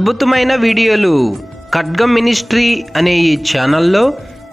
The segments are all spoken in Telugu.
అద్భుతమైన వీడియోలు ఖడ్గం మినిస్ట్రీ అనే ఈ ఛానల్లో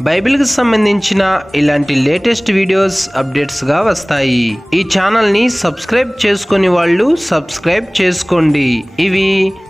బైబిల్కి సంబంధించిన ఇలాంటి లేటెస్ట్ వీడియోస్ అప్డేట్స్గా వస్తాయి. ఈ ఛానల్ని సబ్స్క్రైబ్ చేసుకుని వాళ్ళు సబ్స్క్రైబ్ చేసుకోండి. ఇవి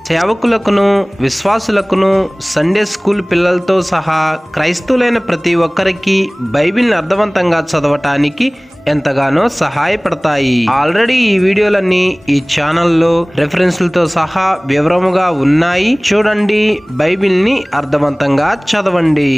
సేవకులకును విశ్వాసులకును సండే స్కూల్ పిల్లలతో సహా క్రైస్తవులైన ప్రతి ఒక్కరికి బైబిల్ని అర్థవంతంగా చదవటానికి ఎంతగానో సహాయపడతాయి. ఆల్రెడీ ఈ వీడియోలన్నీ ఈ ఛానల్లో రెఫరెన్స్లతో సహా వివరముగా ఉన్నాయి. చూడండి, బైబిల్ని అర్థవంతంగా చదవండి.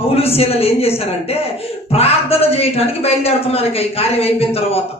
పౌలు శీలలు ఏం చేశారంటే ప్రార్థన చేయటానికి బయలుదేరుతున్నారు. ఈ కార్యం అయిపోయిన తర్వాత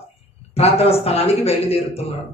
ప్రార్థన స్థలానికి బయలుదేరుతున్నాడు.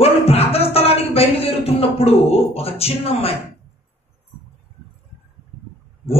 వాళ్ళు ప్రార్థన స్థలానికి బయలుదేరుతున్నప్పుడు ఒక చిన్న అమ్మాయి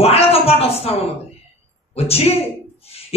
వాళ్ళతో పాటు వస్తా ఉన్నది. వచ్చి,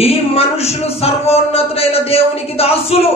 ఈ మనుషులు సర్వోన్నతుడైన దేవునికి దాసులు,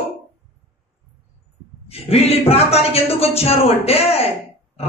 వీళ్ళు ఈ ప్రాంతానికి ఎందుకు వచ్చారు అంటే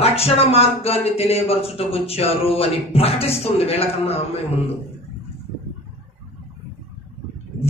రక్షణ మార్గాన్ని తెలియపరచుటకు వచ్చారు అని ప్రకటిస్తుంది. వీళ్ళకన్నా అమ్మాయి ముందు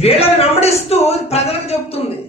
వీళ్ళని వెంబడిస్తూ ప్రజలకు చెప్తుంది.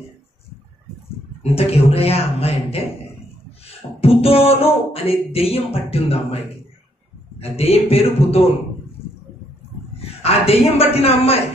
ఇంతకు ఎవరయ్యా అమ్మాయి అంటే పుతోను అనే దెయ్యం పట్టింది అమ్మాయికి. ఆ దెయ్యం పేరు పుతోను. ఆ దెయ్యం పట్టిన అమ్మాయి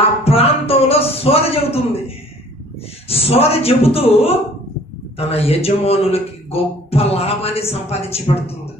ఆ ప్రాంతంలో సోద చెబుతుంది. సోద చెబుతూ తన యజమానులకి గొప్ప లాభాన్ని సంపాదించి పడుతుంది.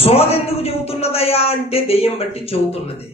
సోద ఎందుకు చెబుతున్నదయ్యా అంటే దెయ్యం బట్టి చెబుతున్నది.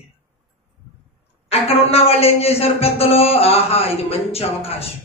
అక్కడ ఉన్న వాళ్ళు ఏం చేశారు పెద్దలు, ఆహా ఇది మంచి అవకాశం,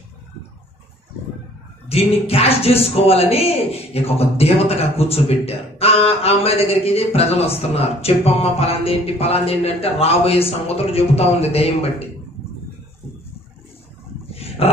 దీన్ని క్యాష్ చేసుకోవాలని ఇక ఒక దేవతగా కూర్చోబెట్టారు. ఆ అమ్మాయి దగ్గరికి ప్రజలు వస్తున్నారు. చెప్పమ్మా పలాందేంటి పలాందేంటి అంటే రాబోయే సంగతులు చెబుతా ఉంది దెయ్యం బట్టి.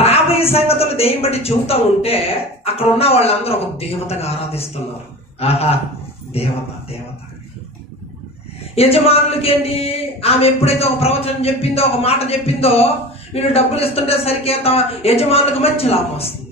రాబోయే సంగతులు దెయ్యం బట్టి చెబుతా ఉంటే అక్కడ ఉన్న వాళ్ళందరూ ఒక దేవతగా ఆరాధిస్తున్నారు. ఆహా దేవత దేవత. యజమానులకి ఏంటి, ఆమె ఎప్పుడైతే ఒక ప్రవచనం చెప్పిందో ఒక మాట చెప్పిందో వీళ్ళు డబ్బులు ఇస్తుంటే సరికే యజమానులకు మంచి లాభం వస్తుంది.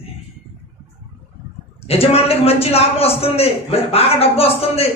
యజమానులకు మంచి లాభం వస్తుంది, బాగా డబ్బు వస్తుంది.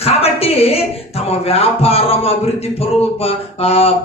కాబట్టి తమ వ్యాపారం అభివృద్ధి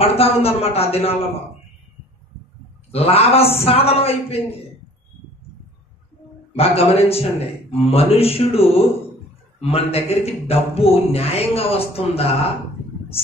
పడతా ఉందన్నమాట. ఆ దినాలలో లాభ సాధనం అయిపోయింది. బాగా గమనించండి, మనుష్యుడు మన దగ్గరికి డబ్బు న్యాయంగా వస్తుందా,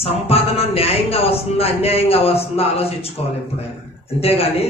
సంపాదన న్యాయంగా వస్తుందా అన్యాయంగా వస్తుందా ఆలోచించుకోవాలి ఎప్పుడైనా. అంతేగాని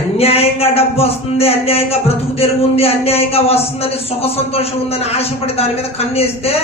అన్యాయంగా డబ్బు వస్తుంది, అన్యాయంగా బ్రతుకు తెరుగు ఉంది, అన్యాయంగా వస్తుందని సుఖ సంతోషం ఉందని ఆశపడి దాని మీద కన్నేస్తే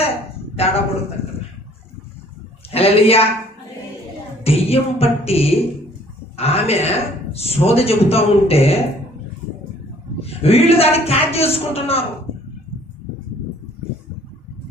తేడా పడుతుంది. హల్లెలూయా. దెయ్యం పట్టి ఆమె సోద చెబుతా ఉంటే వీళ్ళు దాన్ని క్యాచ్ చేసుకుంటున్నారు.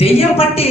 దెయ్యం పట్టి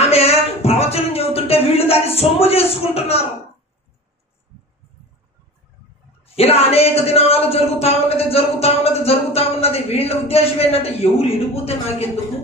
ఆమె ప్రవచనం చెబుతుంటే వీళ్ళు దాన్ని సొమ్ము చేసుకుంటున్నారు. ఇలా అనేక దినాలు జరుగుతా ఉన్నది. వీళ్ళ ఉద్దేశం ఏంటంటే ఎవరు ఇడిపోతే నాకెందుకు,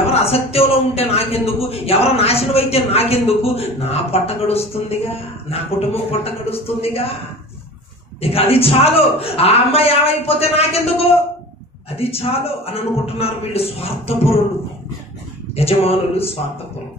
ఎవరు అసత్యంలో ఉంటే నాకెందుకు, ఎవరు నాశనం అయితే నాకెందుకు, నా పొట్ట గడుస్తుందిగా, నా కుటుంబం పొట్ట గడుస్తుందిగా, ఇక అది చాలు, ఆ అమ్మాయి ఏమైపోతే నాకెందుకు, అది చాలు అని అనుకుంటున్నారు. వీళ్ళు స్వార్థపరులు, యజమానులు స్వార్థపరులు.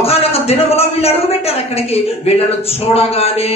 ఒకనొక దినములో వీళ్ళు అడుగు పెట్టారు అక్కడికి. వీళ్ళను చూడగానే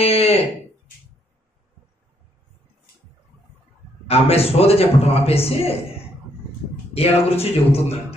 ఆ అమ్మాయి సోద చెప్పటం ఆపేసి వీళ్ళ గురించి చెబుతుందంట.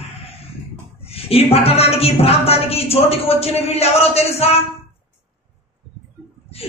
ఈ పట్టణానికి, ఈ ప్రాంతానికి, ఈ చోటికి వచ్చిన వీళ్ళు ఎవరో తెలుసా?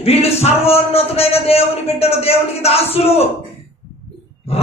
వీళ్ళు సర్వోన్నతుడైన దేవుని బిడ్డలు, దేవునికి దాసులు,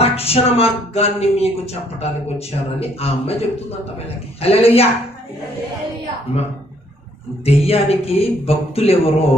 రక్షణ మార్గాన్ని మీకు చెప్పడానికి వచ్చారని ఆ అమ్మాయి చెప్తుందంట వీళ్ళకి. హల్లెలూయా. దెయ్యానికి భక్తులు ఎవరో,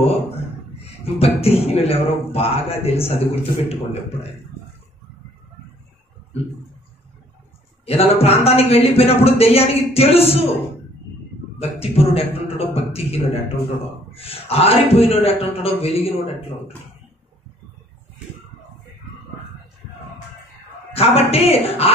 భక్తిహీనులు ఎవరో బాగా తెలుసు. అది గుర్తుపెట్టుకోండి ఎప్పుడైనా. ఏదైనా ప్రాంతానికి వెళ్ళిపోయినప్పుడు దెయ్యానికి తెలుసు భక్తిపరుడు ఎట్లుంటాడో, భక్తిహీనుడు ఎట్లుంటాడో, ఆరిపోయినోడు ఎట్లుంటాడో, వెలిగినోడు ఎట్లా ఉంటాడో. కాబట్టి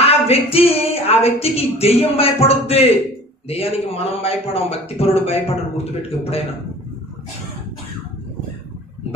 ఆ వ్యక్తికి దెయ్యం భయపడుద్ది. దెయ్యానికి మనం భయపడం, భక్తిపరుడు భయపడడు. గుర్తుపెట్టుకు ఎప్పుడైనా.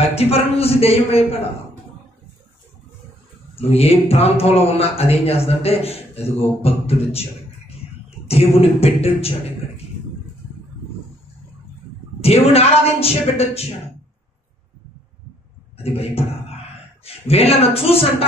భక్తిపరుడు చూసి దెయ్యం భయపడా. నువ్వు ఏ ప్రాంతంలో ఉన్నా అదేం చేస్తుందంటే, అదిగో భక్తుడు వచ్చాడు ఇక్కడికి, దేవుని బిడ్డ వచ్చాడు ఇక్కడికి, దేవుని ఆరాధించే బిడ్డ వచ్చాడు, అది భయపడాలా. వీళ్ళను చూసంట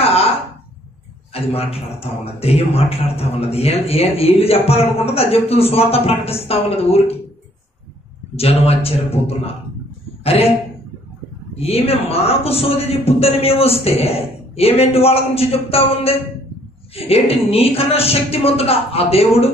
అది మాట్లాడుతూ ఉన్నది, దెయ్యం మాట్లాడుతూ ఉన్నది. వీళ్ళు చెప్పాలనుకుంటుంది, అది చెప్తుంది, స్వార్థ ప్రకటిస్తూ ఉన్నది ఊరికి. జనం ఆశ్చర్యపోతున్నారు. అరే ఈమె మాకు సోది చెప్పుద్దని మేము వస్తే ఏమేంటి వాళ్ళ గురించి చెప్తా ఉంది ఏంటి? నీకన్నా శక్తిమంతుడా ఆ దేవుడు,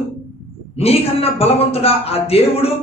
నీకన్నా బలవంతుడా ఆ దేవుడు,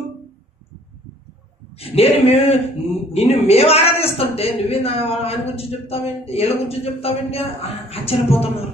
నిన్ను మేము ఆరాధిస్తుంటే నువ్వే ఆయన గురించి చెప్తావేంటి, వీళ్ళ గురించి చెప్తావేంటి? ఆశ్చర్యపోతున్నారు.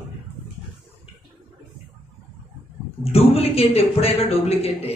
డూప్లికేట్ ఎప్పుడైనా డూప్లికేటే,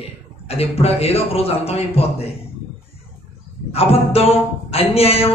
అది ఏదో ఒక రోజు అంతమైపోద్ది. అబద్ధం, అన్యాయం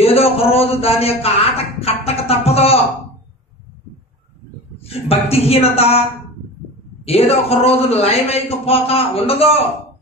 ఏదో ఒక రోజు దాని యొక్క ఆట కట్టక తప్పదో. భక్తిహీనత ఏదో ఒక రోజు లయమైపోక ఉండదో,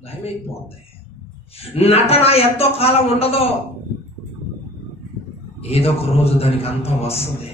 లయమైపోద్ది. నటన ఎంతో కాలం ఉండదో, ఏదో ఒక రోజు దానికి అంతం వస్తుంది.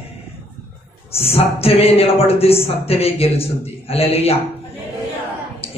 సత్యమే నిలబడుద్ది, సత్యమే గెలుచుద్ది. హల్లెలూయా.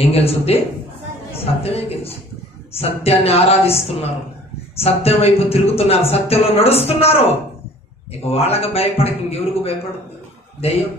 ఏం గెలుచుద్ది? సత్యమే గెలుచుద్ది. సత్యాన్ని ఆరాధిస్తున్నారు, సత్యం వైపు తిరుగుతున్నారు, సత్యంలో నడుస్తున్నారు. ఇక వాళ్ళకి భయపడక ఇంకెవరికి భయపడుతుంది? దెయ్యం.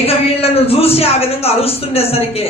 ఇక వీళ్ళను చూసి ఆ విధంగా అరుస్తుండేసరికి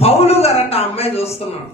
పౌలు గారంట ఆ అమ్మాయి చూస్తున్నాడు.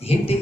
ఏంటి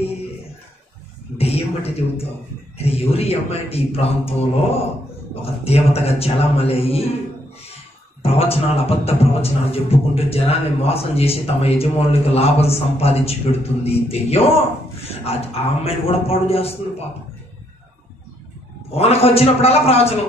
దెయ్యం బట్టి చెబుతావు? అది ఎవరి అమ్మాయి అంటే ఈ ప్రాంతంలో ఒక దేవతగా చలమలయ్యి ప్రవచనాలు, అబద్ధ ప్రవచనాలు చెప్పుకుంటూ జనాన్ని మోసం చేసి తమ యజమానులకు లాభం సంపాదించి పెడుతుంది దెయ్యం. ఆ అమ్మాయిని కూడా పాడు చేస్తుంది పాపం. ఓనకు వచ్చినప్పుడల్లా ప్రవచనం.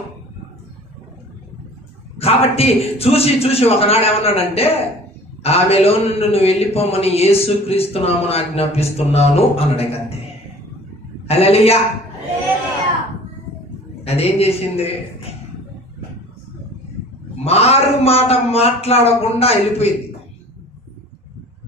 కాబట్టి చూసి ఒకనాడు ఏమన్నాడంటే, ఆమెలో నుండి నువ్వు వెళ్ళిపోమని యేసుక్రీస్తు నామమున ఆజ్ఞాపిస్తున్నాను అన్నాడు. అంతే. హల్లెలూయా. అదేం చేసింది? మారు మాట మాట్లాడకుండా వెళ్ళిపోయింది.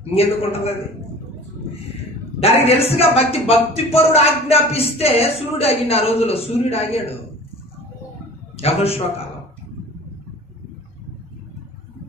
ఇంకెందుకు ఉంటుంది అది? దానికి తెలుసుగా భక్తిపరుడు ఆజ్ఞాపిస్తే సూర్యుడు ఆగింది. ఆ రోజులో సూర్యుడు ఆగాడు. యెహోషువ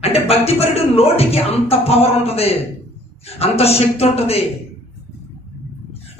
అంటే భక్తిపరుడు నోటికి అంత పవర్ ఉంటది, అంత శక్తి ఉంటది.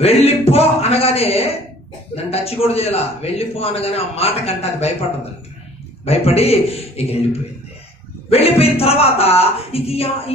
వెళ్ళిపో అనగానే నన్ను టచ్ కూడా చేయాల. వెళ్ళిపో అనగానే ఆ మాట కంటే అది భయపడ్డదంట. భయపడి ఇక వెళ్ళిపోయింది. వెళ్ళిపోయిన తర్వాత ఇక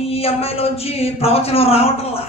ఈ అమ్మాయిలోంచి ప్రవచనం రావటంలా,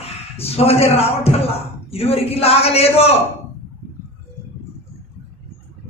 సోదరి రావటంలా. ఇదివరకు లాగలేదు,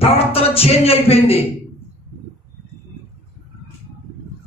ప్రవర్తన చేంజ్ అయిపోయింది.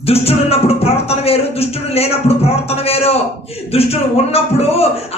దుష్టుడు ఉన్నప్పుడు ప్రవర్తన వేరు, దుష్టుడు లేనప్పుడు ప్రవర్తన వేరు. దుష్టుడు ఉన్నప్పుడు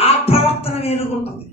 ఆ ప్రవర్తన వేరుగుంటుంది.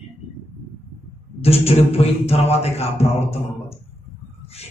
దుష్టుడు పోయిన తర్వాత ఇక ఆ ప్రవర్తన ఉండదు.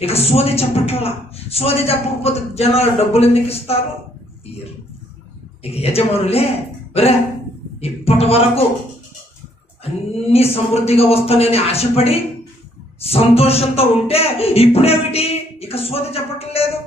ఇక సోది చెప్పట్లా. సోది చెప్పకపోతే జనాలు డబ్బులు ఎందుకు ఇస్తారు? ఇయ్యరు. ఇక యజమానులే ఇప్పటి వరకు అన్ని సమృద్ధిగా వస్తానని ఆశపడి సంతోషంతో ఉంటే ఇప్పుడేమిటి ఇక సోది చెప్పట్లేదు.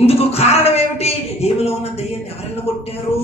ఇందుకు కారణం ఏమిటి? ఏమిలో ఉన్న దెయ్యాన్ని ఎవరైనా కొట్టారు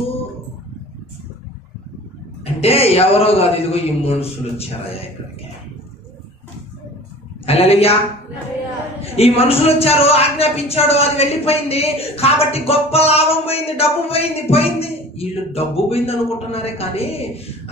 అంటే ఎవరో కాదు, ఇదిగో ఈ మనుషులు వచ్చారా ఇక్కడికి. హల్లెలూయా. ఈ మనుషులు వచ్చారు, ఆజ్ఞాపించాడు, అది వెళ్ళిపోయింది. కాబట్టి గొప్ప లాభం పోయింది, డబ్బు పోయింది. వీళ్ళు డబ్బు పోయింది అనుకుంటున్నారే కానీ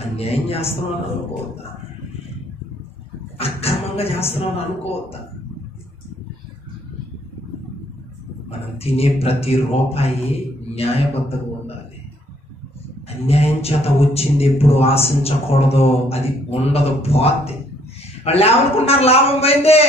అన్యాయం చేస్తున్నాను అనుకోవద్దా, అక్రమంగా చేస్తున్నాను అనుకోవద్దా. మనం తినే ప్రతి రూపాయి న్యాయబద్ధంగా ఉండాలి. అన్యాయం చేత వచ్చింది ఎప్పుడు ఆశించకూడదు, అది ఉండదు, పోద్ది. వాళ్ళు ఏమనుకున్నారు? లాభం పోయింది.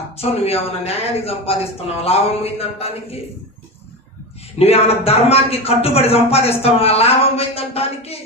అచ్చో నువ్వేమన్నా న్యాయానికి సంపాదిస్తున్నావు, లాభం పోయిందంటానికి. నువ్వేమన్నా ధర్మానికి కట్టుబడి సంపాదిస్తున్నావా, లాభం పోయిందంటానికి.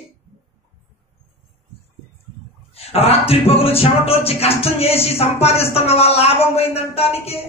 రాత్రి పగులు చెమటొచ్చి కష్టం చేసి సంపాదిస్తున్నావా, లాభం పోయిందంటానికి.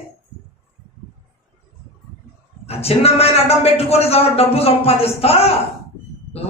ఆ చిన్నమ్మాయిని అడ్డం పెట్టుకొని డబ్బు సంపాదిస్తా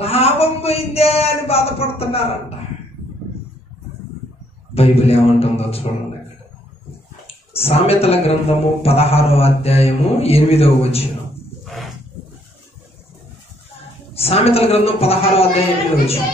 లాభం పోయిందే అని బాధపడుతున్నారంట. బైబిల్ ఏమంటుందో చూడండి. అక్కడ సామెతల గ్రంథము 16వ అధ్యాయము 8వ వచనం. సామెతల గ్రంథం 16వ అధ్యాయం 8వ వచనం.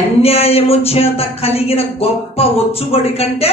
అన్యాయము చేత కలిగిన గొప్ప వచ్చుబడి కంటే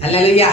హల్లెలూయా.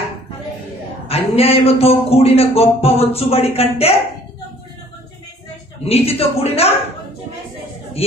అన్యాయముతో కూడిన గొప్ప వచ్చుబడి కంటే నీతితో కూడిన.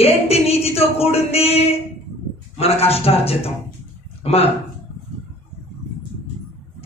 ఏంటి నీతితో కూడింది? మన కష్టార్జితం. అమ్మా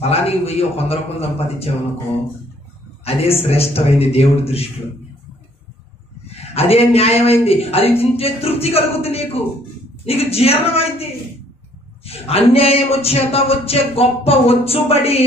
ఫలానికి పోయి ఒక 100 రూపాయలు సంపాదించామనుకో, అదే శ్రేష్టమైంది దేవుడి దృష్టిలో, అదే న్యాయమైంది, అది తింటే తృప్తి కలుగుతుంది, నీకు జీర్ణమైంది. అన్యాయం చేత వచ్చే గొప్ప వచ్చుబడి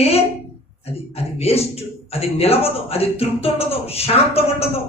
అది వేస్ట్, అది నిలవదు, అది తృప్తి ఉండదు, శాంతం ఉండదు,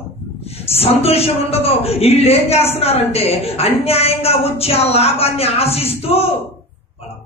సంతోషం ఉండదు. వీళ్ళు ఏం చేస్తున్నారంటే అన్యాయంగా వచ్చే ఆ లాభాన్ని ఆశిస్తూ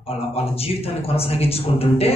వాళ్ళ జీవితాన్ని కొనసాగించుకుంటుంటే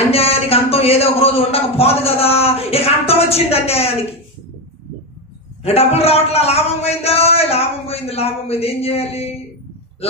అన్యాయానికి అంతం ఏదో ఒక రోజు ఉండకపోదు కదా. ఇక అంతం వచ్చింది అన్యాయానికి, డబ్బులు రావట్లా, లాభం పోయింది. ఏం చేయాలి?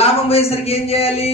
లాభం పోయేసరికి ఏం చేయాలి?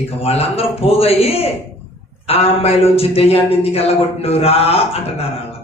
ఇక వాళ్ళందరూ పోగయి ఆ అమ్మాయిలోంచి దెయ్యాన్ని ఎందుకు వెళ్ళగొట్టినవురా అంటున్నారు. వాళ్ళని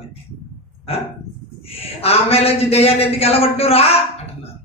ఆ అమ్మాయిలోంచి దెయ్యాన్ని ఎందుకు వెళ్ళగొట్టినవురా అంటున్నారు.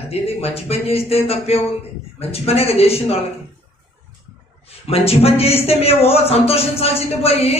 అదేది మంచి పని చేస్తే తప్పే ఉంది, మంచి పనేగా చేసింది. వాళ్ళకి మంచి పని చేస్తే మేము సంతోషించాల్సింది పోయి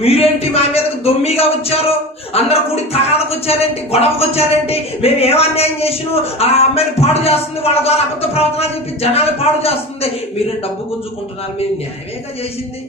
మీరేంటి మా మీదకి దొమ్మిగా వచ్చారు, అందరూ కూడి తగాదకు వచ్చారేంటి, గొడవకు వచ్చారేంటి, మేము ఏం అన్యాయం చేసినా ఆ అమ్మాయిని పాడు చేస్తుంది, వాళ్ళ ద్వారా అబద్ధ ప్రవర్తన చెప్పి జనాలు పాడు చేస్తుంది, మీరు డబ్బు గుంజుకుంటున్నారు. మేము న్యాయమేగా చేసింది,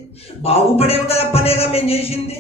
బాగుపడేవి కదా పనేగా మేము చేసింది.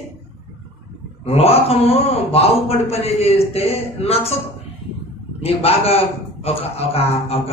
లోకము బాగుపడి పని చేస్తే నచ్చదు. మీకు బాగా ఒక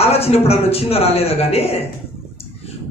ఆలోచన ఎప్పుడన్నా వచ్చిందో రాలేదో కానీ,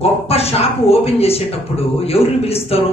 గొప్ప షాపు ఓపెన్ చేసేటప్పుడు ఎవరిని పిలుస్తారు?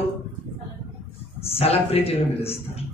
సెలబ్రిటీని పిలుస్తారు,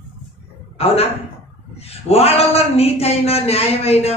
అవునా? వాళ్ళల్లో నీతి అయినా, న్యాయమైన,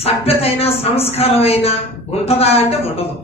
సభ్యత అయినా, సంస్కారం అయినా ఉంటుందా అంటే ఉండదు.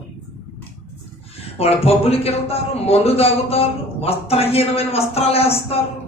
వాళ్ళు పబ్బులకి వెళ్తారు, మందు తాగుతారు, వస్త్రహీనమైన వస్త్రాలు వేస్తారు,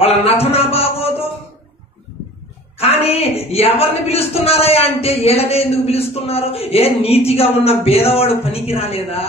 వాళ్ళ నటన బాగోదు. కానీ ఎవరిని పిలుస్తున్నారా అంటే ఏళ్ళనే ఎందుకు పిలుస్తున్నారు? ఏ నీతిగా ఉన్న భేదవాడు పనికి రాలేదా?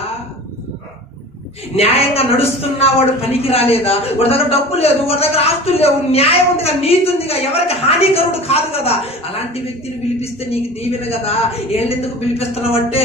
న్యాయంగా నడుస్తున్నా వాడు పనికి రాలేదా? వాడి దగ్గర డబ్బు లేదు, వాడి దగ్గర ఆస్తులు లేవు, న్యాయం ఉందిగా, నీతి ఉందిగా, ఎవరికి హానికరుడు కాదు కదా, అలాంటి వ్యక్తిని పిలిపిస్తే నీకు దీవెన కదా. ఏళ్ళెందుకు పిలిపిస్తున్నావు అంటే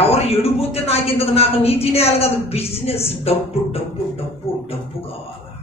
ఎవరు ఎడిపోతే నాకెందుకు, నాకు నీతి న్యాయాలు కదా, బిజినెస్, డబ్బు డబ్బు డబ్బు డబ్బు కావాలా.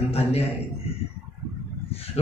ఎంత అన్యాయం ఇది.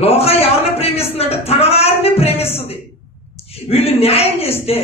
లోకం ఎవరిని ప్రేమిస్తుందంటే తన వారిని ప్రేమిస్తుంది. వీళ్ళు న్యాయం చేస్తే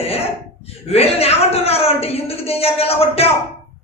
వీళ్ళని ఏమంటున్నారు అంటే ఎందుకు దెయ్యాన్ని ఎలా కొట్టావు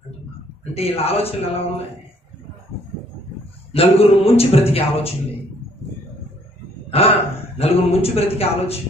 అంటున్నారు. అంటే వీళ్ళ ఆలోచనలు ఎలా ఉన్నాయి? నలుగురు ముంచి బ్రతికే ఆలోచనలే, నలుగురు ముంచి బ్రతికే ఆలోచన.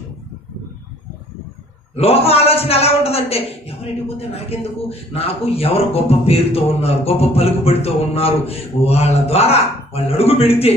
లోకం ఆలోచన ఎలా ఉంటుందంటే ఎవరు ఎడిపోతే నాకెందుకు, నాకు ఎవరు గొప్ప పేరుతో ఉన్నారు, గొప్ప పలుకుబడితో ఉన్నారు, వాళ్ళ ద్వారా వాళ్ళు అడుగు పెడితే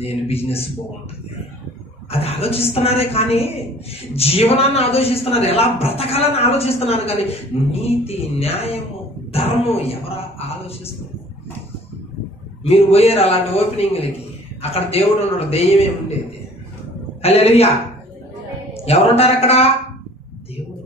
నేను బిజినెస్ బాగుంటుంది, అది ఆలోచిస్తున్నారే కానీ జీవనాన్ని ఆలోచిస్తున్నారు, ఎలా బ్రతకాలని ఆలోచిస్తున్నారు కానీ నీతి, న్యాయము, ధర్మం ఎవరు ఆలోచిస్తున్నారు? మీరు పోయారు అలాంటి ఓపెనింగ్లకి, అక్కడ దేవుడు ఉన్నాడు, దెయ్యమే ఉండేది. హల్లెలూయా. ఎవరుంటారు అక్కడ? దేవుడు.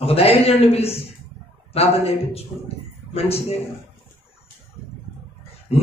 ఒక దైవజనుడిని పిలిచి ప్రార్థన చేయించుకుంటే మంచిదే.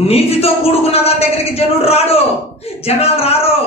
నీతితో కూడుకున్న దాని దగ్గరికి జనాలు రారు.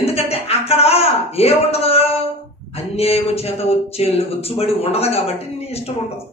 ఎందుకంటే అక్కడ ఏముండదు, అన్యాయం చేత వచ్చుబడి ఉండదు కాబట్టి నీ ఇష్టం ఉండదు.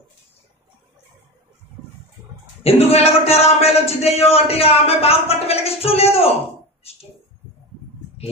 ఎందుకు వెళ్ళగొట్టారు అమ్మాయిలు వచ్చి దెయ్యం అంటే ఆ అమ్మాయి బాగుపట్ట వీళ్ళకి ఇష్టం లేదు.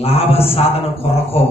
లాభ సాధన కొరకు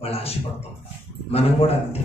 వాళ్ళు ఆశపడుతున్నారు. మనం కూడా అంతే,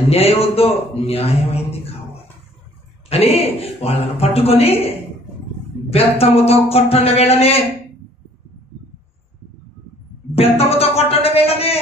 అన్యాయం వద్దు, న్యాయమైంది కావాలి అని వాళ్ళని పట్టుకొని బెత్తముతో కొట్టండి వీళ్ళనే, బెత్తముతో కొట్టండి వీళ్ళనే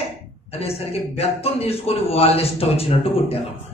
అనేసరికి బెత్తం తీసుకొని వాళ్ళ ఇష్టం వచ్చినట్టు కొట్టారమ్మా.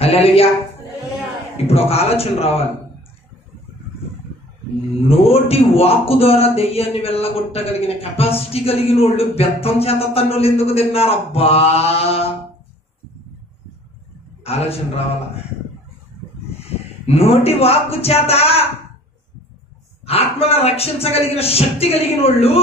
హల్లెలూయా. ఇప్పుడు ఒక ఆలోచన రావాలి, నోటి వాక్కు ద్వారా దెయ్యాన్ని వెళ్ళగొట్టగలిగిన కెపాసిటీ కలిగిన వాళ్ళు బెత్తం చేత తన్నులు ఎందుకు తిన్నారబ్బా? ఆలోచన రావాలా. నోటి వాక్కు చేత ఆత్మను రక్షించగలిగిన శక్తి కలిగిన వాళ్ళు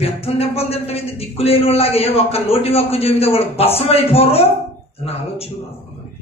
బెత్తం దెబ్బలు తింటాం ఏంటి? దిక్కులేని వాళ్ళగా ఏ ఒక్క నోటి వాక్కు చెబితే వాళ్ళు భస్మైపోరు అని ఆలోచన రావాలి.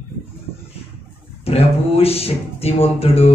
ప్రభు శక్తిమంతుడు.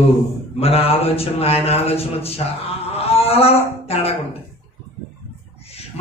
మన ఆలోచనలు ఆయన ఆలోచనలు చాలా తేడాగా ఉంటాయి.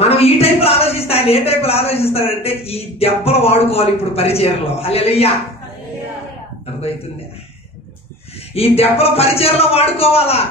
మనం ఈ టైపులో ఆలోచిస్తే ఆయన ఏ టైపులో ఆలోచిస్తాడంటే ఈ దెబ్బలు వాడుకోవాలి ఇప్పుడు పరిచయంలో. హల్లెలూయా. అర్థమవుతుంది? ఈ దెబ్బల పరిచయంలో వాడుకోవాలా.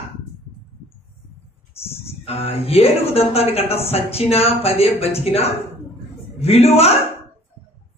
ఏనుగు దంతానికంట సచ్చినా 10 బతికినా విలువ.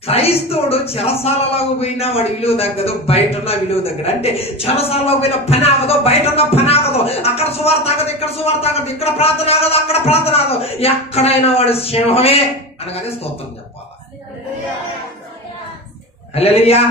క్రైస్తవుడు చెరసాలలోకి పోయినా వాడి విలువ తగ్గదు, బయట ఉన్న విలువ తగ్గదు. అంటే చెరసాలలోకి పోయిన పని ఆగదు, బయట ఉన్న పని ఆగదు, అక్కడ సువార్త ఆగదు, ఇక్కడ సువార్త ఆగదు, ఇక్కడ ప్రార్థన ఆగదు, అక్కడ ప్రార్థన ఆగదు, ఎక్కడైనా వాడు సింహమే అనగానే స్తోత్రం చెప్పాలి. హల్లెలూయా.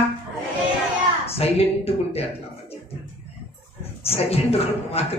సైలెంట్ ఉంటే అట్లా సైలెంట్ మాకు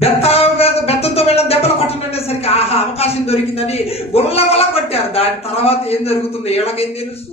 బెత్తంతో వెళ్ళిన దెబ్బలు కొట్టనేసరికి ఆహా అవకాశం దొరికిందని గుల్ల వల్ల కొట్టారు. దాని తర్వాత ఏం జరుగుతుందో ఏళ్ళకేం తెలుసు,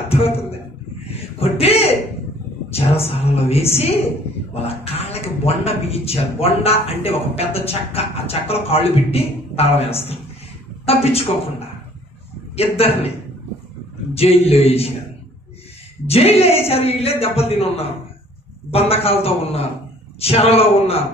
అర్థమవుతుంది. కొట్టి చెరసాలలో వేసి వాళ్ళ కాళ్ళకి బొండ బిగించారు. బొండ అంటే ఒక పెద్ద చెక్క, ఆ చెక్కలో కాళ్ళు పెట్టి తాళం వేస్తారు తప్పించుకోకుండా. ఇద్దరిని జైల్లో వేసినారు. జైల్లో వేసారు. వీళ్ళే దెబ్బలు తిని ఉన్నారు, బంధకాలతో ఉన్నారు, చెరలో ఉన్నారు.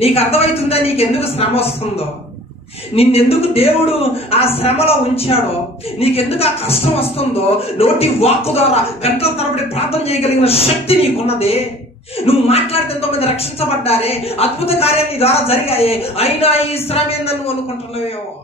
నీకు అర్థమవుతుందా నీకెందుకు శ్రమ వస్తుందో, నిన్నెందుకు దేవుడు ఆ శ్రమలో ఉంచాడో, నీకెందుకు ఆ కష్టం వస్తుందో. నోటి వాక్కు ద్వారా గంటల తరబడి ప్రార్థన చేయగలిగిన శక్తి నీకున్నదే. నువ్వు మాట్లాడితే ఎంతో మంది రక్షించబడ్డారే, అద్భుత కార్యాలు నీ ద్వారా జరిగాయే. అయినా ఈ శ్రమ ఏందని నువ్వు అనుకుంటున్నావేమో,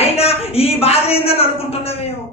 అయినా ఈ బాధ ఏందని అనుకుంటున్నావేమో,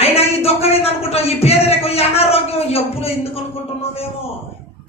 అయినా ఈ దుఃఖం ఏందనుకుంటావు, ఈ పేదరికం, ఈ అనారోగ్యం, ఈ అప్పులు ఎందుకు అనుకుంటున్నావేమో.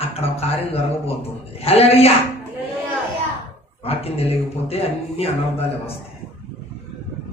అక్కడ ఒక కార్యం జరగబోతుంది. హల్లెలూయా. వాక్యం తెలియకపోతే అన్ని అనర్థాలే వస్తాయి.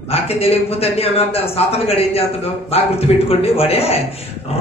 వాక్యం తెలియకపోతే అన్ని అనర్థాలు. సాతాను గడు ఏం చేస్తాడు బాగా గుర్తుపెట్టుకోండి. వాడే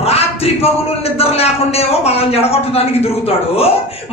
రాత్రి పగులు నిద్ర లేకుండా ఏమో మనల్ని ఎడగొట్టడానికి దొరుకుతాడు.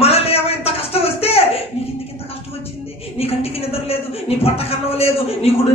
మనల్ని ఏమో ఇంత కష్టం వస్తే నీకు ఇంత కష్టం వచ్చింది, నీ కంటికి నిద్ర లేదు, నీ పొట్ట కన్నం లేదు,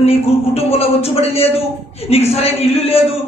నీకు కుటుంబంలో వచ్చుబడి లేదు, నీకు సరైన ఇల్లు లేదు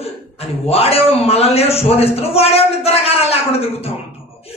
అని వాడేమో మనల్ని శోధిస్తాడు. వాడేమో నిద్రకారాలు లేకుండా తిరుగుతూ ఉంటాడు.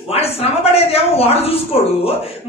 వాడు శ్రమ పడేదేమో వాడు చూసుకోడు,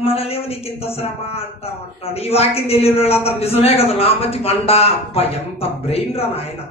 మనల్నేమో నీకు ఇంత శ్రమ అంటాడు. ఈ వాక్యం తెలియని వాళ్ళందరూ నిజమే కదా నా మధ్య బండ. అప్ప ఎంత బ్రెయిన్ రా నాయన.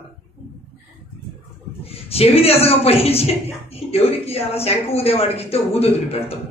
చెవి దేశకపోయి ఎవరికి అలా శంఖ ఊదేవాడికి ఇస్తే ఊదొదిలి పెడతాడు.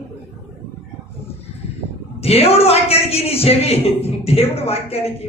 దేవుడు వాక్యానికి నీ చెవి, దేవుడు వాక్యానికి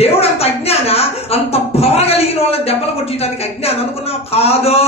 దేవుడు అంత అజ్ఞాన, అంత పవర్ కలిగిన వాళ్ళని దెబ్బలు కొట్టడానికి అజ్ఞానం అనుకున్నావు కాదు.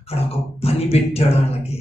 అక్కడ ఒక పని పెట్టాడు వాళ్ళకి.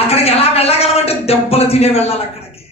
అక్కడికి ఎలా వెళ్ళగలమంటే దెబ్బలు తినే వెళ్ళాలి అక్కడికి.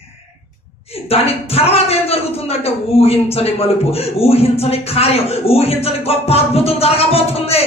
దాని తర్వాత ఏం జరుగుతుందంటే ఊహించని మలుపు, ఊహించని కార్యం, ఊహించని గొప్ప అద్భుతం జరగబోతుంది.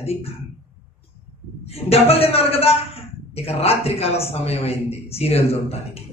అది దెబ్బలు తిన్నారు కదా, ఇక రాత్రికాల సమయం అయింది సీరియల్ చూడటానికి.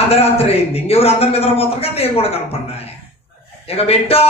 అర్ధరాత్రి అయింది. ఇంకెవరు అందరు నిద్రపోతారు కానీ నేను కూడా కనపడ్డా. ఇక పెట్టో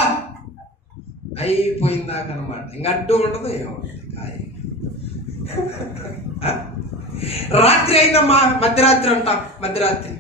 అయిపోయిందాక అనమాట. ఇంక అడ్డు ఉండదు ఏముంటుంది. రాత్రి అయిందమ్మా, మధ్యరాత్రి అంటాం. మధ్యరాత్రి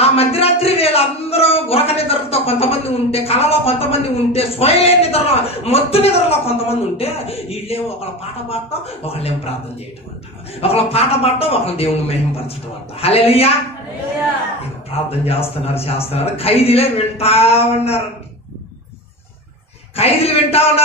ఆ మధ్యరాత్రి వేళ అందరూ గురక నిద్రతో కొంతమంది ఉంటే, కళలో కొంతమంది ఉంటే, స్వయం నిద్రలో మత్తు నిద్రలో కొంతమంది ఉంటే, వీళ్ళేమో ఒకళ్ళ పాట పాడటం, ఒకళ్ళేమో ప్రార్థన చేయటం అంట, ఒకళ్ళ పాట పాడటం, ఒకళ్ళ దేవుని మహిమపరచడం అంట. హల్లెలూయా. ఇక ప్రార్థన చేస్తున్నారు. ఖైదీలే వింటా ఉన్నారు.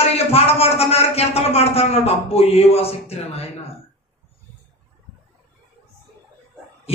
వీళ్ళు పాట పాడుతున్నారు, కీర్తనలు పాడుతా ఉన్నారు. అబ్బో ఏం ఆసక్తి రా నాయన,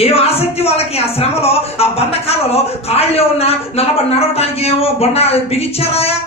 ఏం ఆసక్తి వాళ్ళకి. ఆ శ్రమలో, ఆ బంధకాలలో కాళ్ళే ఉన్నా నడవటానికి ఏమో బొండ బిగించారాయా,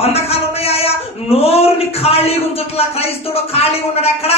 బంధకాలు ఉన్నాయా. నోరుని ఖాళీగా ఉంచట్లా క్రైస్తవుడు. ఖాళీగా ఉన్నాడు అక్కడ.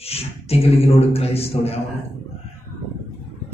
శక్తి కలిగినోడు క్రైస్తవుడు.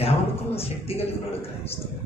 ఏమనుకున్నా శక్తి కలిగినోడు క్రైస్తవుడు.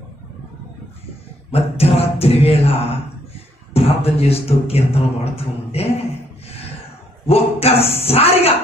మధ్యరాత్రి వేళ ప్రార్థన చేస్తూ కీర్తన పాడుతూ ఉంటే ఒక్కసారిగా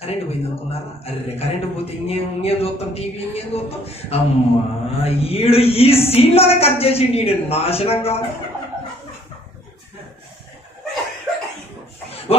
కరెంటు పోయింది అనుకున్నారా? అరే కరెంటు పోతే ఇంకేం చూస్తాం, టీవీ ఇంకేం చూస్తాం. అమ్మా ఈడు ఈ సీన్ లోనే కట్ చేసిండు. ఈడు నాశనంగా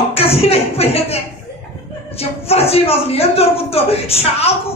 ఒక్క సీన్ అయిపోయేదే. చెప్పని సీన్ అసలు ఏం దొరుకుతుందో షాకు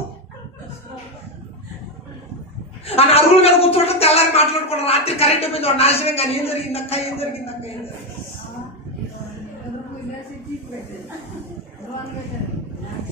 అని అరుగులు మీద కూర్చోవడం, తెల్లారి మాట్లాడుకోవడం. రాత్రి కరెంటు పోయింది, నాశనం. కానీ ఏం జరిగింది అక్క, ఏం జరిగింది అక్క, ఏం జరిగింది?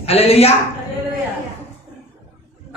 హల్లెలూయా.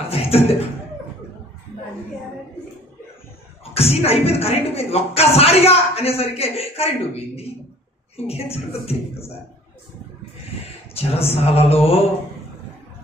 అర్థమవుతుంది. ఒక్క సీన్ అయిపోయింది, కరెంటు పోయింది. ఒక్కసారిగా అనేసరికి కరెంటు పోయింది. ఇంకేం జరుగుతుంది? ఇంకోసారి చెరసాలలో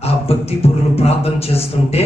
ఆ భక్తి పురులు ప్రార్థన చేస్తుంటే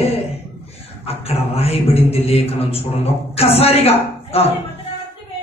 అక్కడ రాయబడింది లేఖనం చూడండి ఒక్కసారిగా.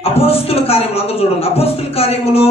అపోస్తుల కార్యములు అందరూ చూడండి. అపోస్తుల కార్యములు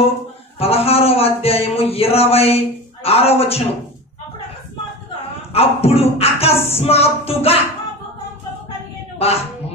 16వ అధ్యాయము 26వ వచనం. అప్పుడు అకస్మాత్తుగా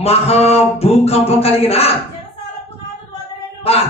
మహాభూకంపం కలిగిన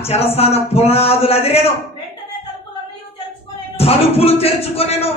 చెరసాల పునాదులు అదిరేను, తలుపులు తెరుచుకొనేను,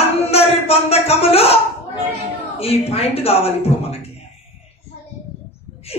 అందరి బంధకములు. ఈ పాయింట్ కావాలి ఇప్పుడు మనకి.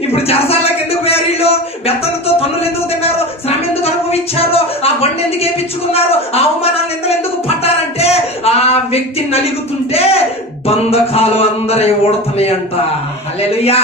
ఇప్పుడు చెరసాలకు ఎందుకు పోయారు వీళ్ళు? బెత్తలతో తన్నులు ఎందుకు తిన్నారు? శ్రమ ఎందుకు అనుభవించారు? ఆ బండి ఎందుకు వేయించుకున్నారు? ఆ అవమానాలు ఎందుకు పట్టారంటే ఆ వ్యక్తి నలుగుతుంటే బంధకాలు అందరూ ఓడుతున్నాయంట. హల్లెలూయా.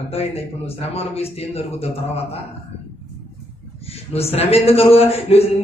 అర్థమైందా? ఇప్పుడు నువ్వు శ్రమ అనుభవిస్తే ఏం జరుగుతుందో తర్వాత? నువ్వు శ్రమ ఎందుకు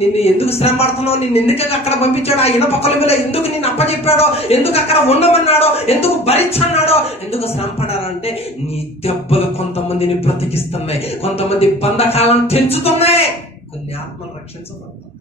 నిన్ను ఎందుకు శ్రమ పడుతున్నావు? నిన్ను ఎందుకు అక్కడ పంపించాడు? ఆ ఇనప కొలువులో ఎందుకు నిన్ను అప్పచెప్పాడో? ఎందుకు అక్కడ ఉండమన్నాడో? ఎందుకు భరించన్నాడో? ఎందుకు శ్రమ పడాలంటే నీ దెబ్బలు కొంతమందిని బ్రతికిస్తున్నాయి, కొంతమంది బంధకాలను పెంచుతున్నాయి, కొన్ని ఆత్మలు రక్షించబడుతున్నాయి.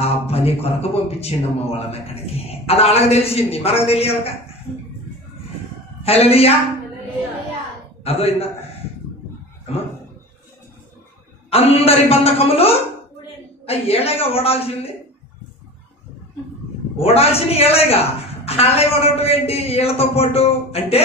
ఆ పని కొరకు పంపించిండమ్మ వాళ్ళని అక్కడికి. అది వాళ్ళకి తెలిసింది, మనకు తెలియాలక. హల్లెలూయా. అర్థమైందా అమ్మా? అందరి బంధకములు ఏళ్ళగా ఓడాల్సింది, ఏళ్ళగా. ఆలయ ఓడటం ఏంటి? ఏళ్లతో పాటు అంటే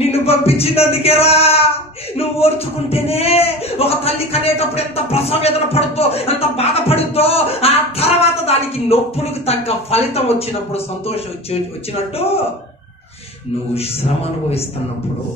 నిన్ను పంపించినందుకేరా. నువ్వు ఓర్చుకుంటేనే ఒక తల్లి కనేటప్పుడు ఎంత ప్రసవేదన పడుతో, ఎంత బాధపడుతో, ఆ తర్వాత దానికి నొప్పులకు తగ్గ ఫలితం వచ్చినప్పుడు సంతోషం వచ్చినట్టు నువ్వు శ్రమ అనుభవిస్తున్నప్పుడు,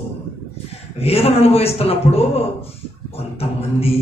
వేదన అనుభవిస్తున్నప్పుడు కొంతమంది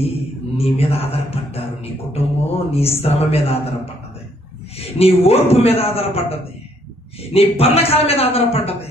నీ మీద ఆధారపడ్డారు. నీ కుటుంబం నీ శ్రమ మీద ఆధారపడ్డది, నీ ఓర్పు మీద ఆధారపడ్డది, నీ బంధకాల మీద ఆధారపడ్డది,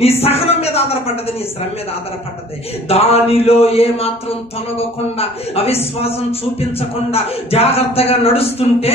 నీ సహనం మీద ఆధారపడ్డది, నీ శ్రమ మీద ఆధారపడ్డది. దానిలో ఏ మాత్రం తొలగకుండా, అవిశ్వాసం చూపించకుండా జాగ్రత్తగా నడుస్తుంటే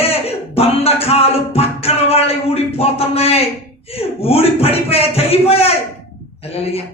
బంధకాలు పక్కన వాళ్ళే ఊడిపోతున్నాయి, ఊడి పడిపోయాయి, తెగిపోయాయి. హల్లెలూయా.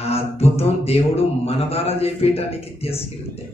ఆ అద్భుతం దేవుడు మన ద్వారా చెప్పేయటానికి తీసుకెళ్తే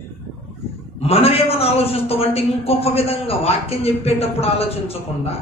మనమేమని ఆలోచిస్తామంటే ఇంకొక విధంగా వాక్యం చెప్పేటప్పుడు ఆలోచించకుండా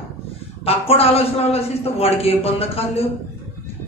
పక్కడు ఆలోచిస్తే వాడికి ఏ బంధకాలు లేవు,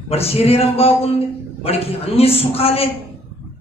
వాడి శరీరం బాగుంది, వాడికి అన్ని సుఖాలే,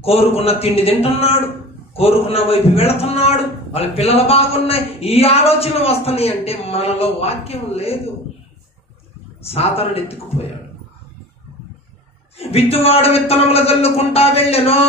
కోరుకున్న తిండి తింటున్నాడు, కోరుకున్న వైపు వెళుతున్నాడు, వాళ్ళ పిల్లలు బాగున్నాయి. ఈ ఆలోచన వస్తున్నాయి అంటే మనలో వాక్యం లేదు. సాతానుడు ఎత్తుకుపోయాడు. విత్తువాడు విత్తనములు జల్లుకుంటా వెళ్ళెను,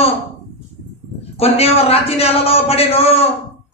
కొన్ని రాతి నేలలో పడెను,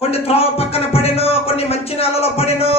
కొన్ని త్రోవ పక్కన పడెను, కొన్ని మంచి నేలలో పడెను,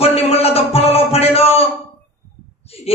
కొన్ని ముళ్ళ దుప్పలలో పడెను.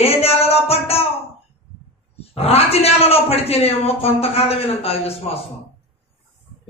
ఏ నేలలో పడ్డావు? రాతి నేలలో పడితేనేమో కొంతకాలమేనంట అది విశ్వాసం.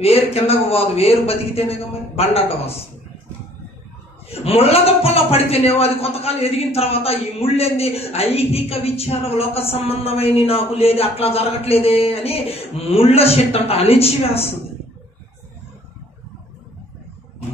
వేరు కిందకు పోదు, వేరు బతికితేనే మరి బండట వస్తుంది. ముళ్ళ దుప్పల్లో పడితేనేమో అది కొంతకాలం ఎదిగిన తర్వాత ఈ ముళ్ళేంది, ఐహిక విచారం లోక సంబంధమైన నాకు లేదు, అట్లా జరగట్లేదే అని ముళ్ళ చెట్టు అంట అణిచివేస్తుంది.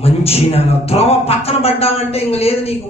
మంచి నెల త్రోవ పక్కన పడ్డామంటే ఇంక లేదు నీకు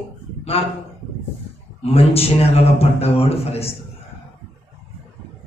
మార్పు. మంచి నెలలో పడ్డవాడు ఫలిస్తాడు.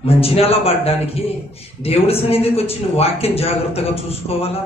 మంచి నెల పడ్డానికి దేవుడి సన్నిధికి వచ్చిన వాక్యం జాగ్రత్తగా చూసుకోవాలా,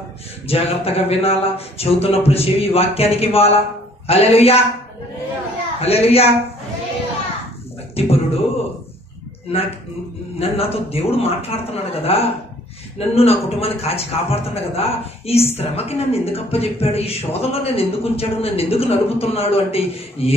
జాగ్రత్తగా వినాలా, చెబుతున్నప్పుడు చెవి వాక్యానికి ఇవ్వాలా. హల్లెలూయా. హల్లెలూయా. భక్తిపరుడు నాతో దేవుడు మాట్లాడుతున్నాడు కదా, నన్ను నా కుటుంబాన్ని కాపాడుతున్నాడు కదా, ఈ శ్రమకి నన్ను ఎందుకు అప్పచెప్పాడు, ఈ శోధనలో నన్ను ఎందుకు ఉంచాడు, నన్ను ఎందుకు నలుపుతున్నాడు అంటే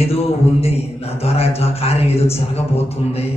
ఏదో ఉంది, నా ద్వారా కార్యం ఏదో జరగబోతుంది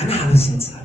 అని ఆలోచించాలి.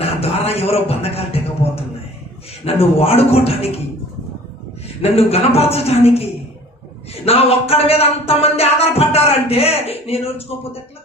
నా ద్వారా ఎవరో బంధకాలు తెగబోతున్నాయి, నన్ను వాడుకోవటానికి, నన్ను గణపరచటానికి. నా ఒక్కడి మీద అంతమంది ఆధారపడ్డారంటే నేను ఓర్చుకోకపోతే ఎట్లా?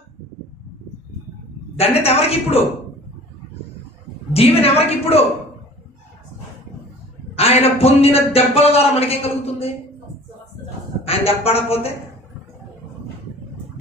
ధన్యత ఎవరికి ఇప్పుడు? దీవెన ఎవరికి ఇప్పుడు? ఆయన పొందిన దెబ్బల ద్వారా మనకేం కలుగుతుంది? ఆయన దెబ్బ పడకపోతే,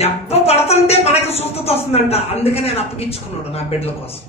దెబ్బ పడుతుంటే మనకి స్వస్థత వస్తుందంట. అందుకని ఆయన అప్పగించుకున్నాడు నా బిడ్డల కోసం.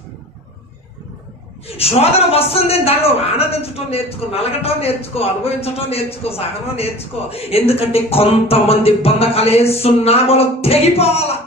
శోధన వస్తుంది, దానిలో ఆనందించటం నేర్చుకో, నలగటం నేర్చుకో, అనుభవించటం నేర్చుకో, సహనం నేర్చుకో. ఎందుకంటే కొంతమంది బంధకాలు యేసు నామములో తెగిపోవాలా.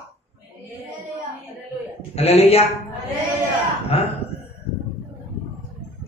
హల్లెలూయా.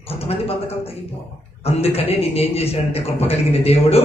కొంతమంది బంధకాలు తెగిపోవాలి. అందుకనే నిన్నేం చేశాడంటే కృప కలిగిన దేవుడు,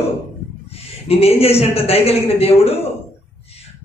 నిన్నేం చేశాడంటే దయ కలిగిన దేవుడు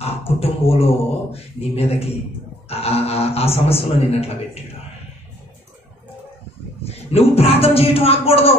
ఆ కుటుంబంలో నీ మీదకి ఆ సమస్యలో నేను అట్లా పెట్టాడు. నువ్వు ప్రార్థన చేయటం ఆగకూడదు.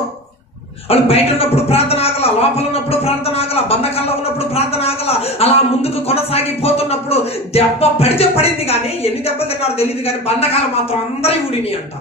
వాళ్ళు బయట ఉన్నప్పుడు ప్రార్థన ఆగల, లోపల ఉన్నప్పుడు ప్రార్థన ఆగల, బంధకాల్లో ఉన్నప్పుడు ప్రార్థన ఆగల. అలా ముందుకు కొనసాగిపోతున్నప్పుడు దెబ్బ పడితే పడింది, కానీ ఎన్ని దెబ్బలు తిన్నారో తెలియదు, కానీ బంధకాలు మాత్రం అందరి ఊడిని అంట.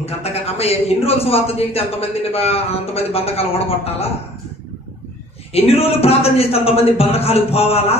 ఇంకంతగా అమ్మ ఎన్ని రోజులు స్వార్థ చేస్తే అంతమంది బంధకాలు ఓడగొట్టాలా? ఎన్ని రోజులు ప్రార్థన చేస్తే అంతమంది బంధకాలు పోవాలా?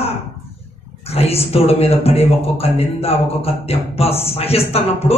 క్రైస్తవుడి మీద పడే ఒక్కొక్క నింద, ఒక్కొక్క దెబ్బ సహిస్తున్నప్పుడు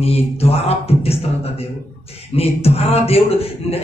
నీ ద్వారా పుట్టిస్తానంట దేవుడు. నీ ద్వారా దేవుడు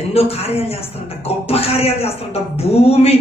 ఎన్నో కార్యాలు చేస్తారంట, గొప్ప కార్యాలు చేస్తారంట. భూమి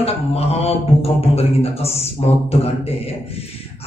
అంట మహాభూకంపం కలిగింది అకస్మాత్తుగా. అంటే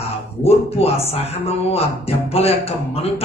ఆ ఓర్పు, ఆ సహనం, ఆ దెబ్బల యొక్క మంట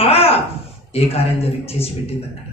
ఏ కార్యం చేసి పెట్టింది అక్కడ.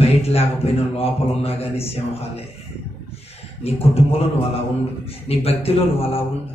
బయట లేకపోయినా లోపల ఉన్నా కానీ సింహాలే. నీ కుటుంబంలో నువ్వు అలా ఉండు, నీ భక్తిలో నువ్వు అలా ఉండు.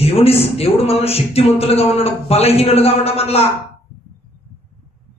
దేవుడు మనల్ని శక్తిమంతులుగా ఉన్నాడు, బలహీనులుగా ఉండమనలా.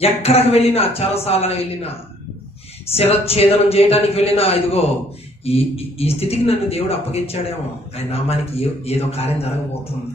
ఎక్కడికి వెళ్ళినా, చెరసాలను వెళ్ళినా, శిరచ్ఛేదనం చేయడానికి వెళ్ళినా, ఇదిగో ఈ స్థితికి నన్ను దేవుడు అప్పగించాడేమో, ఆయన నామానికి ఏదో కార్యం జరగబోతుంది,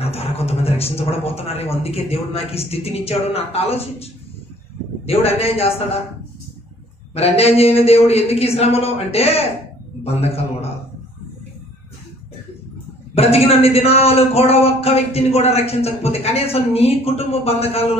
నా ద్వారా కొంతమంది రక్షించబడబోతున్నారేమో, అందుకే దేవుడు నాకు ఈ స్థితిని ఇచ్చాడు అని అట్లా ఆలోచించు. దేవుడు అన్యాయం చేస్తాడా? మరి అన్యాయం చేయని దేవుడు ఎందుకు ఈ శ్రమలో అంటే బంధకాలు ఓడాలి. బ్రతికినన్ని దినాలు కూడా ఒక్క వ్యక్తిని కూడా రక్షించకపోతే, కనీసం నీ కుటుంబ బంధకాలు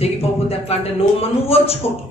తెగిపోతే ఎట్లా అంటే నువ్వు ఓర్చుకోవటం.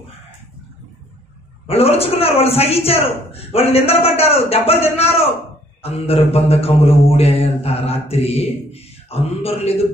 వాళ్ళు ఓర్చుకున్నారు, వాళ్ళు సహించారు, వాళ్ళు నిందలపడ్డారు, దెబ్బలు తిన్నారు. అందరు బంధకములు ఊడాయంట రాత్రి. అందరు లేదు,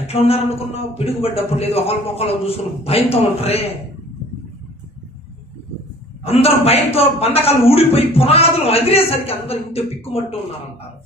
ఎట్లా ఉన్నారనుకున్నావు? పిడుగుపడ్డప్పుడు లేదు, ఒకళ్ళ మొక్కలు చూసుకుని భయంతో ఉంటారే. అందరూ భయంతో బంధకాలు ఊడిపోయి పునాదులు అదిరేసరికి అందరు ఇంటి పిక్కుమట్టు ఉన్నారంటారు.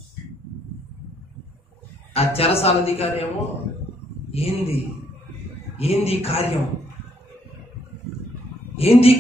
ఆ చెరసాల అధికారి ఏమో ఏంది కార్యం, ఏంది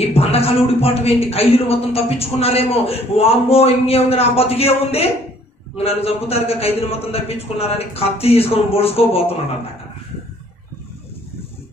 ఈ బంధకాలు ఊడిపోవటం ఏంటి? ఖైదీలు మొత్తం తప్పించుకున్నారేమో. వామ్మో ఇంకేముంది, నా బతుకే ఉంది, నన్ను చంపుతారుగా, ఖైదీలు మొత్తం తప్పించుకున్నారని కత్తి తీసుకొని పొడుచుకోబోతున్నాడంట అక్కడ.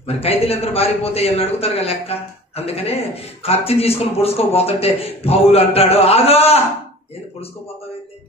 మరి ఖైదీలు అందరూ బారిపోతే అని అడుగుతారుగా లెక్క. అందుకనే కత్తి తీసుకుని పొడుచుకోబోతుంటే పౌలు అంటాడు, ఆగా ఏంది పొడుచుకోబోతావేంది,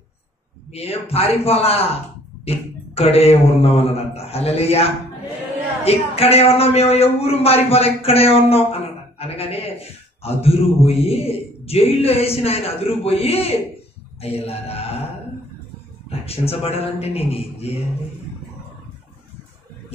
మేం పారిపోలా, ఇక్కడే ఉన్నాం అన్నాడంట. హల్లెలూయా. ఇక్కడే ఉన్నాం, మేము ఎవరు మారిపోలే, ఇక్కడే ఉన్నాం అన్నాడు. అనగానే అదురుపోయి, జైల్లో వేసిన ఆయన అదురుపోయి, అయ్యలారా రక్షించబడాలంటే నేనేం చేయాలి?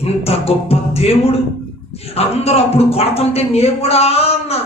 ఇంత గొప్ప దేవుడు, అందరూ అప్పుడు కొడతంటే నేను కూడా అన్నా,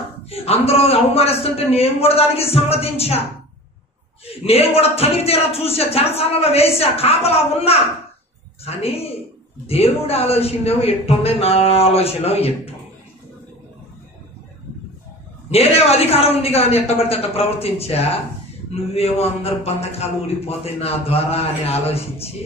అందరూ అవమానిస్తుంటే నేను కూడా దానికి సమ్మతించా, నేను కూడా తనివి తీరా చూసా, చెరసాలలో వేసా, కాపలా ఉన్నా. కానీ దేవుడి ఆలోచన ఎట్టుంది, నా ఆలోచన ఎట్టుంది. నేనేమో అధికారం ఉంది కానీ ఎట్టబడితే అట్ట ప్రవర్తించా, నువ్వేమో అందరు బంధకాలు ఊడిపోతాయి నా ద్వారా అని ఆలోచించి,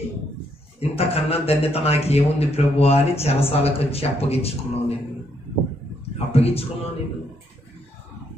ఇంతకన్నా ధన్యత నాకు ఏముంది ప్రభు అని చెరసాలకు వచ్చి అప్పగించుకున్నావు నేను.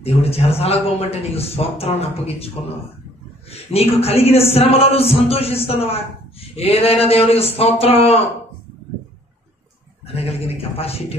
దేవుడు చెరసాలకు పోమంటే నీకు స్తోత్రాన్ని అప్పగించుకున్నావా? నీకు కలిగిన శ్రమలో నువ్వు సంతోషిస్తున్నావా? ఏదైనా దేవునికి స్తోత్రం అనగలిగిన కెపాసిటీ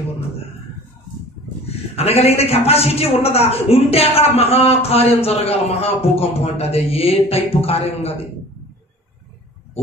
ఉన్నదా? ఉంటే అక్కడ మహాకార్యం జరగాల, మహాభూకంపం అంటే అదే. ఏ టైపు కార్యం ఉన్నది?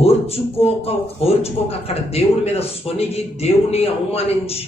ఓర్చుకోక అక్కడ దేవుడి మీద సొనిగి, దేవుని అవమానించి,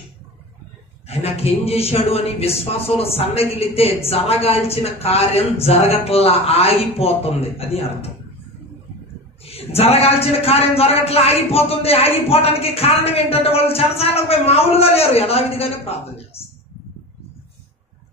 ఆయన నాకేం చేశాడు అని విశ్వాసంలో సన్నగిలితే జరగాల్సిన కార్యం జరగట్లా, ఆగిపోతుంది. అది అర్థం. జరగాల్సిన కార్యం జరగట్లా, ఆగిపోతుంది. ఆగిపోవడానికి కారణం ఏంటంటే వాళ్ళు చెరసాలకు పోయి మామూలుగా లేరు, యథావిధిగానే ప్రార్థన చేస్తారు.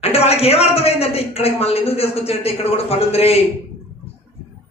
అంటే వాళ్ళకి ఏమర్థమైందంటే, ఇక్కడికి మనల్ని ఎందుకు తీసుకొచ్చారంటే ఇక్కడ కూడా పని ఉంది రే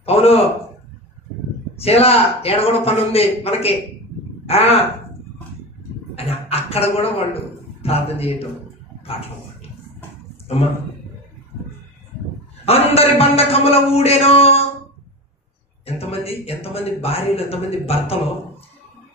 పౌలు, శీలా ఏడ కూడా పని ఉంది మనకి అని అక్కడ కూడా వాళ్ళు ప్రార్థన చేయటం, పాటలు పాడటం. అమ్మా, అందరి బంధకముల ఊడేనో. ఎంతమంది భార్యలు, ఎంతమంది భర్తలో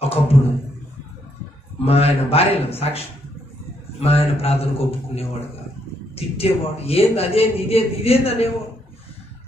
ఒకప్పుడు మా ఆయన భార్యలు సాక్షి, మా ఆయన ప్రార్థనకు ఒప్పుకునేవాడు కాదు, తిట్టేవాడు, ఏంది అదేంది ఇదేంది అనేవాడు.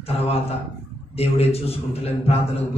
తర్వాత దేవుడే చూసుకుంటలేని ప్రార్థనకు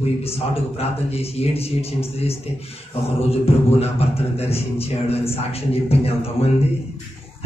పోయి సాటుకు ప్రార్థన చేసి ఏడ్చి చేస్తే ఒకరోజు ప్రభు నా భర్తను దర్శించాడు అని సాక్ష్యం చెప్పింది ఎంతమంది.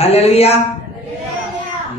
హల్లెలూయా.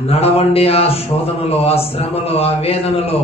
నడవండి ఆ శోధనలో, ఆ శ్రమలో, ఆ వేదనలో.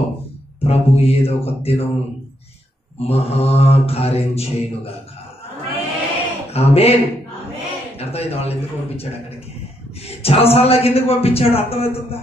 ప్రభు ఏదో ఒక దినం మహాకార్యం చేయనుగాక. ఆమేన్. అర్థమైంది వాళ్ళు ఎందుకు పంపించాడు అక్కడికి? చెరసాలకి ఎందుకు పంపించాడు అర్థమవుతుందా?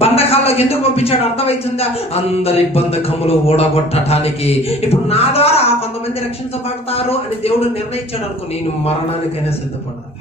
బంధకాల్లోకి ఎందుకు పంపించాడు అర్థమవుతుందా? అందరి బంధకములు ఓడగొట్టడానికి. ఇప్పుడు నా ద్వారా కొంతమంది రక్షించబడతారు అని దేవుడు నిర్ణయించాడు అనుకో, నేను మరణానికైనా సిద్ధపడాలి,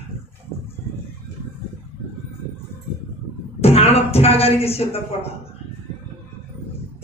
ప్రాణత్యాగానికి సిద్ధపడాలి.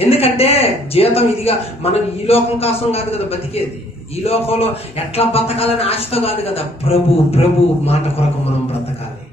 ఎందుకంటే జీవితం ఇదిగా, మనం ఈ లోకం కోసం కాదు కదా బతికేది. ఈ లోకంలో ఎట్లా బ్రతకాలని ఆశతో కాదు కదా. ప్రభు మాట కొరకు మనం బ్రతకాలి.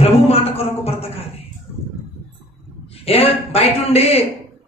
ప్రభు మాట కొరకు బ్రతకాలి. బయట ఉండి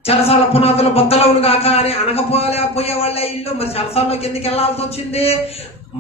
చెరసాల పునాదులు బద్దలవును గాక అని అనకపోలే వాళ్ళే ఇల్లు. మరి చెరసాల్లోకి ఎందుకు వెళ్లాల్సి వచ్చింది?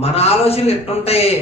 మన ఆలోచనలు ఎట్టుంటాయి,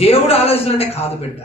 దేవుడు ఆలోచనలు అంటే కాదు బిడ్డ.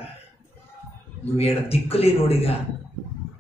నువ్వు ఈడ దిక్కులేనోడిగా,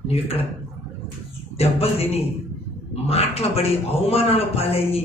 నువ్వు ఇక్కడ దెబ్బలు తిని, మాటలబడి, అవమానాలు పాలయ్యి,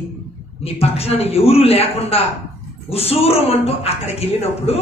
నీ పక్షాన ఎవరు లేకుండా ఉసూరం అంటూ అక్కడికి వెళ్ళినప్పుడు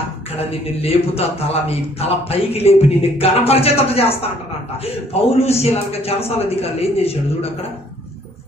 అక్కడ నిన్ను లేపుతా, నీ తల పైకి లేపి నిన్ను గణపరిచేటట్టు చేస్తా అంటాడంట. పౌలు శీలక చెరసాల అధికారులు ఏం చేశాడు చూడు. అక్కడ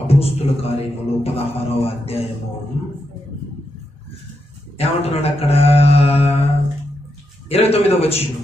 అపోస్తుల కార్యములు 16వ అధ్యాయము ఏమంటున్నాడు అక్కడ 29వ వచనం.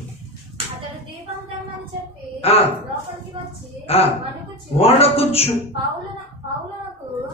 వణకుచ్చు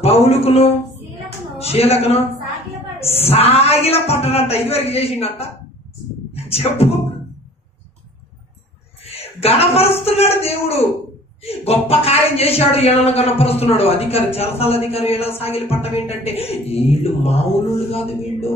పౌలుకును శీలకును సాగిల పట్టడంట. ఇదివరకు చేసిండట. చెప్పు, గణపరుస్తున్నాడు దేవుడు. గొప్ప కార్యం చేశాడు, ఏళ్ళను గణపరుస్తున్నాడు. అధికారి, చెరసాల అధికారి ఎలా సాగిలి పట్టం ఏంటంటే, వీళ్ళు మామూలు కాదు. వీళ్ళు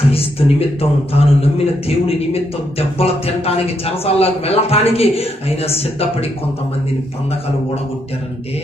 క్రీస్తు నిమిత్తం, తాను నమ్మిన దేవుని నిమిత్తం దెబ్బలు తినటానికి, చెరసాలకు వెళ్ళటానికి అయినా సిద్ధపడి కొంతమందిని బంధకాలు ఓడగొట్టారంటే,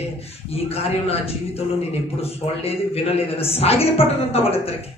ఈ కార్యం నా జీవితంలో నేను ఎప్పుడు చూడలేదు, వినలేదని సాగిలి పట్టడంట వాళ్ళిద్దరికి.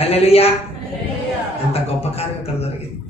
హల్లెలూయా. ఎంత గొప్ప కార్యం ఇక్కడ జరిగింది.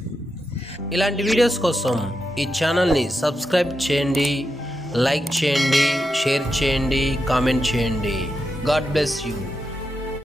ఇలాంటి వీడియోస్ కోసం ఈ ఛానల్ని సబ్స్క్రైబ్ చేయండి, లైక్ చేయండి, షేర్ చేయండి, కామెంట్ చేయండి. God bless you.